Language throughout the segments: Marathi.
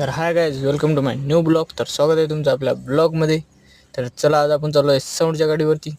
तर hi guys, welcome to my new blog. तर स्वागत आहे तुमचं आपल्या ब्लॉगमध्ये. तर चला, आज आपण चालू आहे साऊंडच्या गाडीवरती.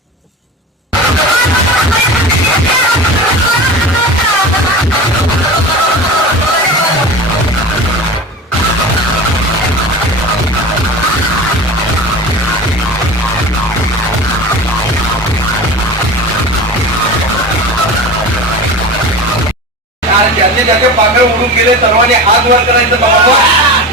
ज्यांचे ज्याचे पांघर उडून गेले सर्वांनी हात वर करायचं बाबा.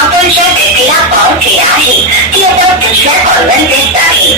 आपण ज्या व्यक्तीला कॉल केला आहे ती आता दुसऱ्या कॉलवर व्यस्त आहे.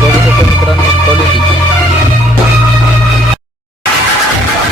बघू शकता मित्रांनो, क्वालिटी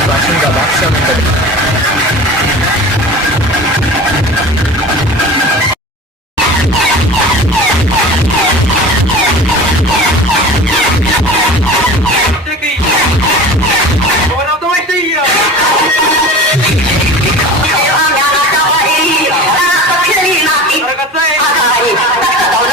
वाशिंगचा बादशाह म्हणतात.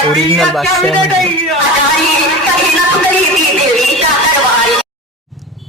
ओरिजिनल बादशाह.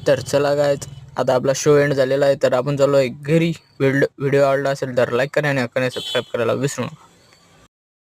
तर चला गायज, आता आपला शो एंड झालेला आहे. तर आपण चालू आहे घरी. व्हिडिओ आवडला असेल तर लाईक करा आणि सबस्क्राईब करायला विसरू नका.